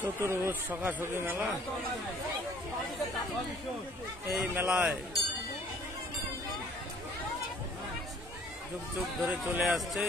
চতুর্ভুজ সকাশকি মেলা। এই মেলায় যুগ যুগ ধরে চলে আসছে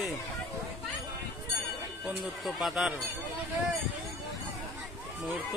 বন্ধুত্ব পাতার মুহূর্ত।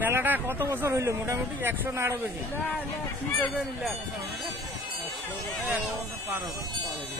মেলাটা কত বছর হইল? মোটামুটি 100 না আরো বেশি?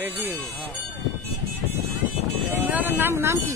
বেশি। মেলাটার নাম কি?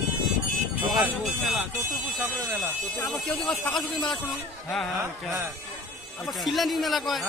চতুর্ভুজ ঠাকুরের মেলা। আবার কেউ কেউ সকাশকি মেলা শোনো। হ্যাঁ হ্যাঁ, আবার শিলান্ডি মেলা কয়।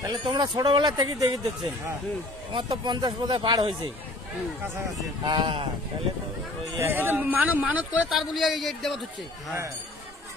তাহলে তোমরা ছোটবেলা থেকেই দেখি দিচ্ছেন? তোমার তো 50 বোধহয় পার হয়েছে। হ্যাঁ, তাহলে তো মানত করে তার বলিয়া দেওয়া হচ্ছে। হ্যাঁ,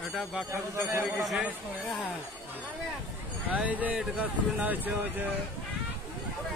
এটা বাপ ঠাকুরদা করে গেছে। এই যে এটা শুরু না হয়েছে ওই যে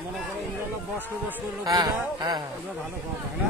মনে করো এগুলো বয়স্ক লোকেরা ভালো খাওয়া না।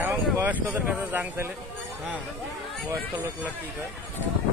এখন বয়স্কদের কাছে যান তাহলে। হ্যাঁ, বয়স্ক লোকগুলো কি করে?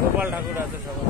গোপাল ঠাকুর আছে সবার।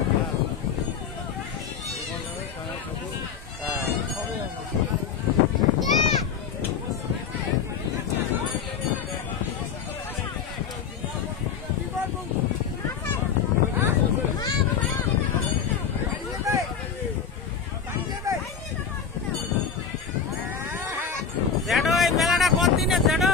এই মেলাটা কত দিনে ছেড়ো?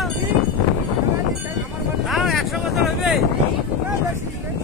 100 বছর হইবে,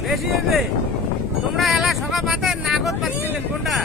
বেশি হইবে। তোমরা এলাকায় সকাল পাতেন না আগত পাচ্ছিলেন? কোনটা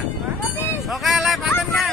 সকাল এলাকায় পাতেন না?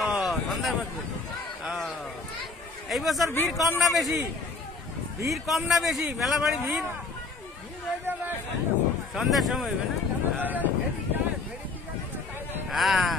ও, সন্ধ্যায় পাচ্ছেন। এই বছর ভিড় কম না বেশি? ভিড় কম না বেশি? মেলা বাড়ি ভিড় সন্ধ্যার সময় হইবে না? হ্যাঁ,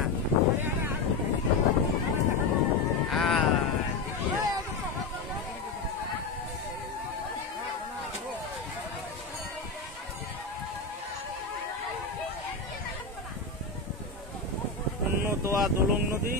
তোয়া দোলং নদী।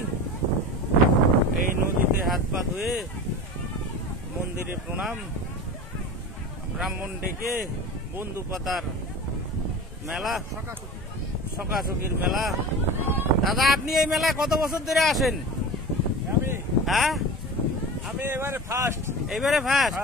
এই নদীতে হাত পা ধুয়ে মন্দিরে প্রণাম, ব্রাহ্মণ ডেকে বন্ধু পাতার মেলা, সকাশকির মেলা। দাদা, আপনি এই মেলায় কত বছর ধরে আসেন? হ্যাঁ, আমি এবারে ফার্স্ট। এইবারে ফার্স্ট?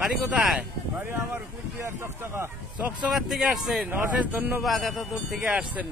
বাড়ি কোথায়? বাড়ি আমার কুলটিয়ার চকচকা। চকচকার থেকে আসছেন? অশেষ ধন্যবাদ, এত দূর থেকে আসছেন।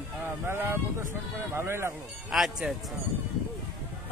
মেলা প্রদর্শন করে ভালোই লাগলো। আচ্ছা আচ্ছা।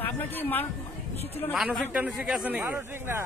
আপনার কি মানসিক টানসিক আছে নাকি? মানসিক না,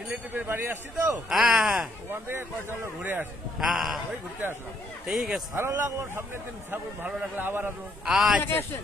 রিলেটিভের বাড়ি আসছি তো। হ্যাঁ, ওখান থেকে চলো ঘুরে আসি। হ্যাঁ, ওই ঘুরতে আসলাম। ঠিক আছে, ভালো লাগলো। সামনের দিন ঠাকুর ভালো লাগলো আবার আসবো। আচ্ছা।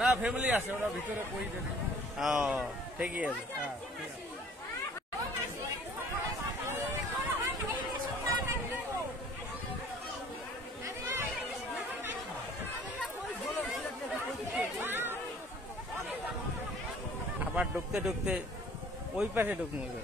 না, ফ্যামিলি আছে, ওরা ভিতরে কই দেবে। ও, ঠিকই আছে। হ্যাঁ, ঠিক আছে। আবার ঢুকতে ঢুকতে ওই পাশে ঢুকতে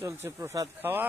চলছে প্রসাদ খাওয়া।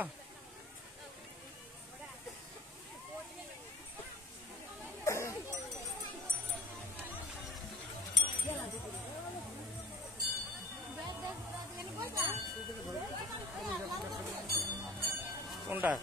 কোনটা?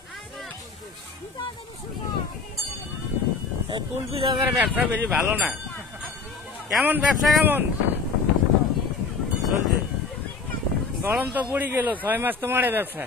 এই কুলপি দাদার ব্যবসা বেশি ভালো না। কেমন ব্যবসা, কেমন চলছে? গরম তো পড়ে গেল, 6 মাস তোমার ব্যবসা।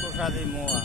প্রসাদী মোয়া।